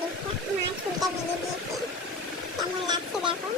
চুলটা বেঁধে দিয়েছে, কেমন লাগছে দেখো।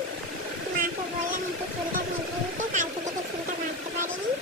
মাকে বললাম একটু চুলটা বেঁধে দিতে, কালকে থেকে চুলটা বাঁধতে পারিনি।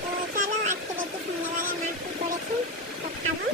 তো চলো আজকে দেখি সন্ধ্যাবেলায় মা কি করেছে, তো খাবো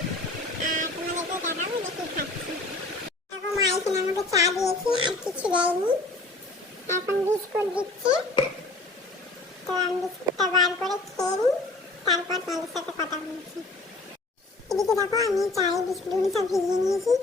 আর তোমাদেরকে দেখাবো যে কি খাচ্ছি। দেখো মা এখানে আমাকে চা দিয়েছে, আর কিছু দেয়নি, এখন বিস্কুট দিচ্ছে। তো আমি বিস্কুটটা বার করে খেয়ে নিই, তারপর তোমাদের সাথে কথা বলছি। এদিকে দেখো আমি চায়ে বিস্কুটগুলো সব ভিজিয়ে নিয়েছি,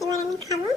এবার আমি খাবো।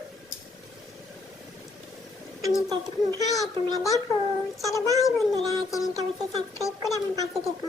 আমি ততক্ষণ খাই আর তোমরা দেখো। চলো বাই বন্ধুরা, চ্যানেলটা অবশ্যই সাবস্ক্রাইব করে আমার পাশে থেকো।